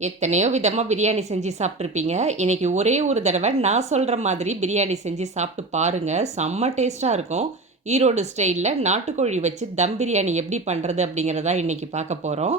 எத்தனையோ விதமா பிரியாணி செஞ்சு சாப்பிட்ருப்பீங்க. இன்னைக்கு ஒரே ஒரு தடவ நான் சொல்ற மாதிரி பிரியாணி செஞ்சு சாப்பிட்டு பாருங்க. செம்ம டேஸ்ட்டா இருக்கும். ஈரோடு ஸ்டைல்ல நாட்டுக்கோழி வச்சு தம் பிரியாணி எப்படி பண்றது அப்படிங்கிறத தான் இன்னைக்கு பார்க்க போறோம்.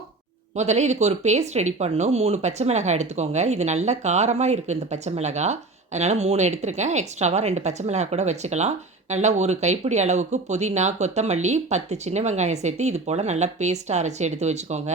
முதல்ல இதுக்கு ஒரு பேஸ்ட் ரெடி பண்ணணும். 3 பச்சை மிளகாய் எடுத்துக்கோங்க. இது நல்லா காரமா இருக்கு இந்த பச்சை மிளகாய். அதனால 3 எடுத்திருக்கேன். எக்ஸ்ட்ராவா 2 பச்சை மிளகாய் கூட வச்சுக்கலாம். நல்லா ஒரு கைப்பிடி அளவுக்கு புதினா, கொத்தமல்லி, 10 சின்ன வெங்காயம் சேர்த்து இது போல நல்லா பேஸ்ட்டா அரைச்சு எடுத்து வச்சுக்கோங்க.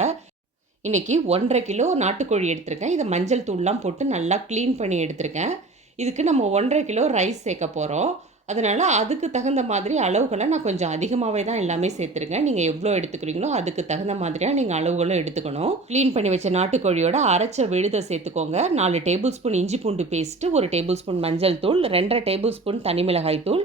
இன்னைக்கு 1 1/2 கிலோ நாட்டுக்கோழி எடுத்திருக்கேன். இத மஞ்சள் தூள்லாம் போட்டு நல்லா க்ளீன் பண்ணி எடுத்திருக்கேன். இதுக்கு நம்ம 1 1/2 கிலோ ரைஸ் சேர்க்க போறோம். அதனால அதுக்கு தகுந்த மாதிரி அளவுகள நான் கொஞ்சம் அதிகமாவே தான் எல்லாமே சேர்த்துருக்கேன். நீங்க எவ்வளோ எடுத்துக்கிறீங்களோ அதுக்கு தகுந்த மாதிரியா நீங்க அளவுகளும் எடுத்துக்கணும். க்ளீன் பண்ணி வச்ச நாட்டுக்கோழியோட அரைச்ச விழுத சேர்த்துக்கோங்க. 4 டேபிள் ஸ்பூன் இஞ்சி பூண்டு பேஸ்ட்டு, 1 டேபிள் ஸ்பூன் மஞ்சள் தூள், 2 1/2 டேபிள் ஸ்பூன் தனி மிளகாய் தூள்,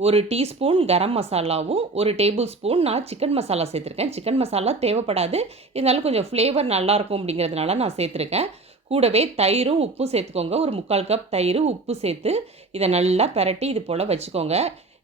1 டீஸ்பூன் கரம் மசாலாவும், 1 டேபிள் ஸ்பூன் நான் சிக்கன் மசாலா சேர்த்துருக்கேன். சிக்கன் மசாலா தேவைப்படாது. இருந்தாலும் கொஞ்சம் ஃப்ளேவர் நல்லாயிருக்கும் அப்படிங்கிறதுனால நான் சேர்த்துருக்கேன். கூடவே தயிரும் உப்பும் சேர்த்துக்கோங்க. ஒரு 3/4 கப் தயிர், உப்பு சேர்த்து இதை நல்லா பெரட்டி இது போல் வச்சுக்கோங்க.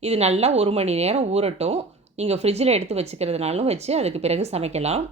இது நல்லா 1 மணி நேரம் ஊறட்டும். நீங்கள் ஃப்ரிட்ஜில் எடுத்து வச்சுக்கிறதுனாலும் வச்சு அதுக்கு பிறகு சமைக்கலாம்.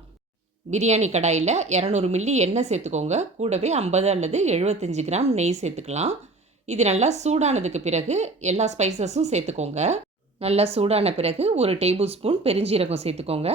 பிரியாணி கடாயில் 200 மில்லி எண்ணெய் சேர்த்துக்கோங்க. கூடவே 50 அல்லது 75 கிராம் நெய் சேர்த்துக்கலாம். இது நல்லா சூடானதுக்கு பிறகு எல்லா ஸ்பைசஸும் சேர்த்துக்கோங்க. நல்லா சூடான பிறகு 1 டேபிள் ஸ்பூன் பெருஞ்சீரகம் சேர்த்துக்கோங்க.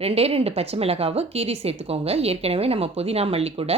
2 பச்சை மிளகாவை கீரி சேர்த்துக்கோங்க. ஏற்கனவே நம்ம புதினா மல்லி கூட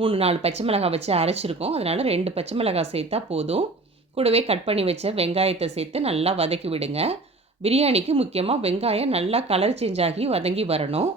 3 4 பச்சை மிளகாய் வச்சு அரைச்சிருக்கோம். அதனால் 2 பச்சை மிளகாய் சேர்த்தா போதும். கூடவே கட் பண்ணி வச்ச வெங்காயத்தை சேர்த்து நல்லா வதக்கி விடுங்க. பிரியாணிக்கு முக்கியமாக வெங்காயம் நல்லா கலர் சேஞ்ச் ஆகி வதங்கி வரணும்.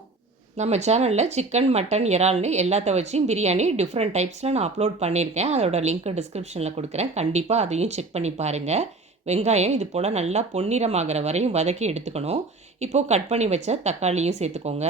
நம்ம சேனலில் சிக்கன், மட்டன், இறால்னு எல்லாத்த வச்சும் பிரியாணி டிஃப்ரெண்ட் டைப்ஸில் நான் அப்லோட் பண்ணியிருக்கேன். அதோட லிங்க்கு டிஸ்கிரிப்ஷனில் கொடுக்குறேன். கண்டிப்பாக அதையும் செக் பண்ணி பாருங்கள். வெங்காயம் இது போல் நல்லா பொன்னிறமாகிற வரையும் வதக்கி எடுத்துக்கணும். இப்போது கட் பண்ணி வச்ச தக்காளியும் சேர்த்துக்கோங்க.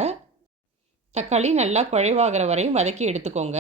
தக்காளி நல்லா குழைவாகிற வரையும் வதக்கி எடுத்துக்கோங்க.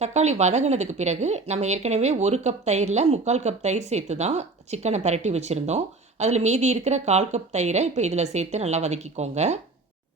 தக்காளி வதங்கினதுக்கு பிறகு நம்ம ஏற்கனவே 1 கப் தயிரில் 3/4 கப் தயிர் சேர்த்து தான் சிக்கனை பரட்டி வச்சுருந்தோம். அதில் மீதி இருக்கிற 1/4 கப் தயிரை இப்போ இதில் சேர்த்து நல்லா வதக்கிக்கோங்க.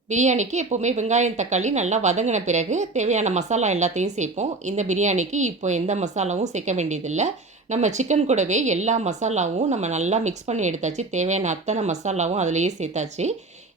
பிரியாணிக்கு எப்போவுமே வெங்காயம், தக்காளி நல்லா வதங்கின பிறகு தேவையான மசாலா எல்லாத்தையும் சேர்ப்போம். இந்த பிரியாணிக்கு இப்போ எந்த மசாலாவும் சேர்க்க வேண்டியதில்லை. நம்ம சிக்கன் கூடவே எல்லா மசாலாவும் நம்ம நல்லா மிக்ஸ் பண்ணி எடுத்தாச்சு. தேவையான அத்தனை மசாலாவும் அதிலேயே சேர்த்தாச்சு.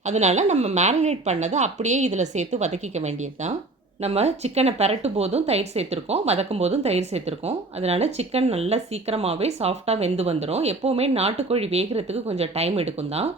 அதனால நம்ம மேரினேட் பண்ணதை அப்படியே இதில் சேர்த்து வதக்கிக்க வேண்டியது தான். நம்ம சிக்கனை பெரட்டும் போதும் தயிர் சேர்த்துருக்கோம், வதக்கும் போதும் தயிர் சேர்த்துருக்கோம். அதனால் சிக்கன் நல்லா சீக்கிரமாகவே சாஃப்டாக வெந்து வந்துடும். எப்போவுமே நாட்டுக்கோழி வேகிறதுக்கு கொஞ்சம் டைம் எடுக்கும் தான்.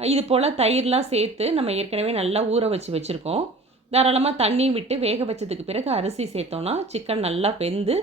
இது போல் தயிர்லாம் சேர்த்து நம்ம ஏற்கனவே நல்லா ஊற வச்சுருக்கோம். தாராளமாக தண்ணி விட்டு வேக வச்சதுக்கு பிறகு அரிசி சேர்த்தோன்னா சிக்கன் நல்லா வெந்து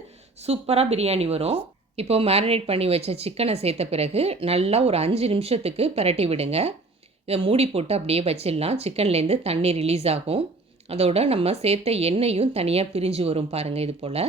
சூப்பராக பிரியாணி வரும். இப்போது மேரினேட் பண்ணி வச்ச சிக்கனை சேர்த்த பிறகு நல்லா ஒரு 5 நிமிஷத்துக்கு பரட்டி விடுங்க. இதை மூடி போட்டு அப்படியே வச்சிடலாம். சிக்கன்லேருந்து தண்ணி ரிலீஸ் ஆகும். அதோட நம்ம சேர்த்த எண்ணெயும் தனியாக பிரிஞ்சு வரும் பாருங்கள். இது போல்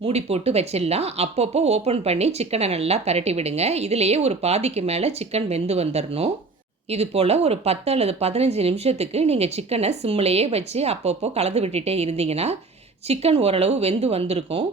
மூடி போட்டு வச்சிடலாம். அப்பப்போ ஓப்பன் பண்ணி சிக்கனை நல்லா பரட்டி விடுங்க. இதிலேயே ஒரு பாதிக்கு மேலே சிக்கன் வெந்து வந்துடணும். இது போல் ஒரு 10 அல்லது 15 நிமிஷத்துக்கு நீங்கள் சிக்கனை சிம்மிலேயே வச்சு அப்பப்போ கலந்து விட்டுட்டே இருந்தீங்கன்னா சிக்கன் ஓரளவு வெந்து வந்திருக்கும்.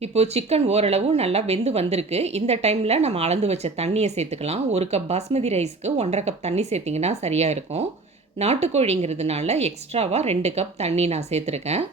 இப்போது சிக்கன் ஓரளவு நல்லா வெந்து வந்திருக்கு. இந்த டைமில் நம்ம அளந்து வச்ச தண்ணியை சேர்த்துக்கலாம். 1 கப் பாஸ்மதி ரைஸ்க்கு 1 1/2 கப் தண்ணி சேர்த்திங்கன்னா சரியாக இருக்கும். நாட்டுக்கோழிங்கிறதுனால எக்ஸ்ட்ராவாக 2 கப் தண்ணி நான் சேர்த்துருக்கேன்.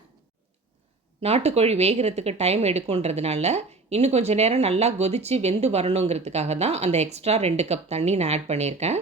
நாட்டுக்கோழி வேகிறதுக்கு டைம் எடுக்குன்றதுனால இன்னும் கொஞ்சம் நேரம் நல்லா கொதித்து வெந்து வரணுங்கிறதுக்காக தான் அந்த எக்ஸ்ட்ரா 2 கப் தண்ணி நான் ஆட் பண்ணியிருக்கேன்.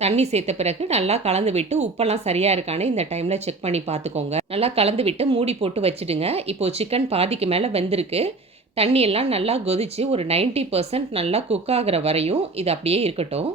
தண்ணி சேர்த்த பிறகு நல்லா கலந்து விட்டு உப்பெல்லாம் சரியாக இருக்கான்னு இந்த டைமில் செக் பண்ணி பார்த்துக்கோங்க. நல்லா கலந்து விட்டு மூடி போட்டு வச்சுடுங்க. இப்போது சிக்கன் பாதிக்கு மேலே வெந்திருக்கு. தண்ணியெல்லாம் நல்லா கொதித்து ஒரு 90% நல்லா குக் ஆகிற வரையும் இது அப்படியே இருக்கட்டும்.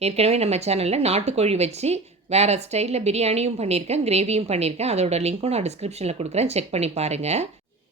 ஏற்கனவே நம்ம சேனலில் நாட்டுக்கோழி வச்சு வேறு ஸ்டைலில் பிரியாணியும் பண்ணியிருக்கேன், கிரேவியும் பண்ணியிருக்கேன். அதோட லிங்க்கும் நான் டிஸ்கிரிப்ஷனில் கொடுக்குறேன், செக் பண்ணி பாருங்கள்.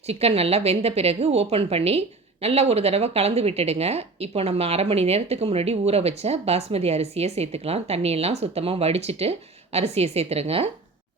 சிக்கன் நல்லா வெந்த பிறகு ஓப்பன் பண்ணி நல்லா ஒரு தடவை கலந்து விட்டுடுங்க. இப்போ நம்ம 1/2 மணி நேரத்துக்கு முன்னாடி ஊற வச்ச பாஸ்மதி அரிசியை சேர்த்துக்கலாம். தண்ணியெல்லாம் சுத்தமாக வடிச்சிட்டு அரிசியை சேர்த்துருங்க.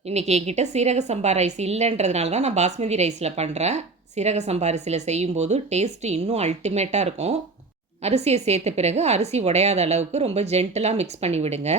இன்றைக்கி என்கிட்ட சீரக சம்பா ரைஸ் இல்லைன்றதுனால தான் நான் பாஸ்மதி ரைஸில் பண்ணுறேன். சீரக சம்பா அரிசியில் செய்யும்போது டேஸ்ட்டு இன்னும் அல்டிமேட்டாக இருக்கும். அரிசியை சேர்த்த பிறகு அரிசி உடையாத அளவுக்கு ரொம்ப ஜென்டிலாக மிக்ஸ் பண்ணி விடுங்க.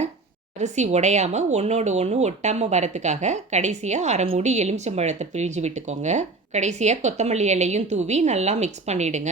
அரிசி உடையாமல் ஒன்றோடு ஒன்று ஒட்டாமல் வரத்துக்காக கடைசியாக 1/2 மூடி எலுமிச்சம்பழத்தை பிழிஞ்சு விட்டுக்கோங்க. கடைசியாக கொத்தமல்லி இலையும் தூவி நல்லா மிக்ஸ் பண்ணிவிடுங்க.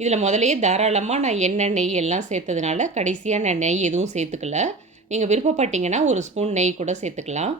இதில் முதலையே தாராளமாக நான் எண்ணெய், நெய் எல்லாம் சேர்த்ததுனால கடைசியாக நான் நெய் எதுவும் சேர்த்துக்கல. நீங்கள் விருப்பப்பட்டீங்கன்னா 1 ஸ்பூன் நெய் கூட சேர்த்துக்கலாம்.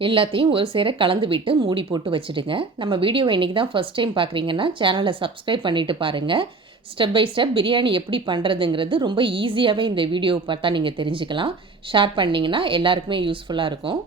எல்லாத்தையும் ஒரு சேர கலந்து விட்டு மூடி போட்டு வச்சுடுங்க. நம்ம வீடியோவை இன்றைக்கி தான் ஃபஸ்ட் டைம் பார்க்குறீங்கன்னா சேனலை சப்ஸ்கிரைப் பண்ணிவிட்டு பாருங்கள். ஸ்டெப் பை ஸ்டெப் பிரியாணி எப்படி பண்ணுறதுங்கிறது ரொம்ப ஈஸியாகவே இந்த வீடியோவை பார்த்தா நீங்கள் தெரிஞ்சுக்கலாம். ஷேர் பண்ணிங்கன்னா எல்லாருக்குமே யூஸ்ஃபுல்லாக இருக்கும்.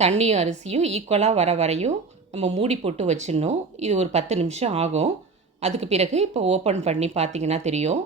தண்ணியும் அரிசியும் ஈக்குவலாக வர வரையும் நம்ம மூடி போட்டு வச்சிடணும். இது ஒரு 10 நிமிஷம் ஆகும். அதுக்கு பிறகு இப்போ ஓப்பன் பண்ணி பார்த்தீங்கன்னா தெரியும்.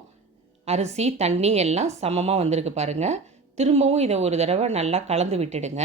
அரிசி, தண்ணி எல்லாம் சமமாக வந்திருக்கு பாருங்கள். திரும்பவும் இதை ஒரு தடவை நல்லா கலந்து விட்டுடுங்க.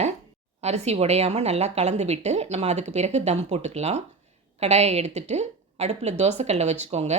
அரிசி உடையாமல் நல்லா கலந்து விட்டு நம்ம அதுக்கு பிறகு தம் போட்டுக்கலாம். கடாயை எடுத்துட்டு அடுப்பில் தோசைக்கல்லை வச்சுக்கோங்க.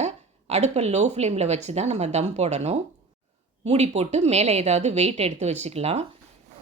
அடுப்பை லோ ஃப்ளேமில் வச்சு தான் நம்ம தம் போடணும். மூடி போட்டு மேலே ஏதாவது வெயிட் எடுத்து வச்சுக்கலாம்.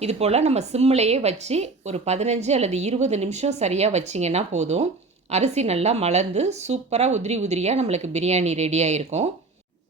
இது போல் நம்ம சிம்மிலையே வச்சு ஒரு 15 அல்லது 20 நிமிஷம் சரியாக வச்சிங்கன்னா போதும். அரிசி நல்லா மலர்ந்து சூப்பராக உதிரி உதிரியாக நம்மளுக்கு பிரியாணி ரெடியாக இருக்கும்.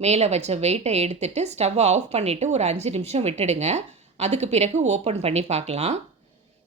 மேலே வச்ச வெயிட்டை எடுத்துட்டு ஸ்டவ்வை ஆஃப் பண்ணிவிட்டு ஒரு 5 நிமிஷம் விட்டுடுங்க. அதுக்கு பிறகு ஓப்பன் பண்ணி பார்க்கலாம்.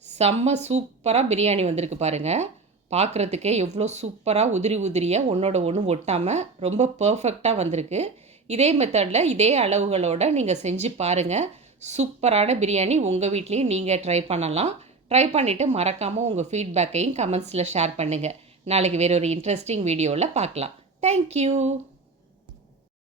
செம்ம சூப்பராக பிரியாணி வந்திருக்கு பாருங்கள். பார்க்குறதுக்கே எவ்வளோ சூப்பராக உதிரி உதிரியாக ஒன்றோட ஒன்று ஒட்டாமல் ரொம்ப பர்ஃபெக்டாக வந்திருக்கு. இதே மெத்தடில் இதே அளவுகளோடு நீங்கள் செஞ்சு பாருங்கள். சூப்பரான பிரியாணி உங்கள் வீட்லேயும் நீங்கள் ட்ரை பண்ணலாம். ட்ரை பண்ணிவிட்டு மறக்காமல் உங்கள் ஃபீட்பேக்கையும் கமெண்ட்ஸில் ஷேர் பண்ணுங்கள். நாளைக்கு வேறு ஒரு இன்ட்ரெஸ்டிங் வீடியோவில் பார்க்கலாம். தேங்க்யூ.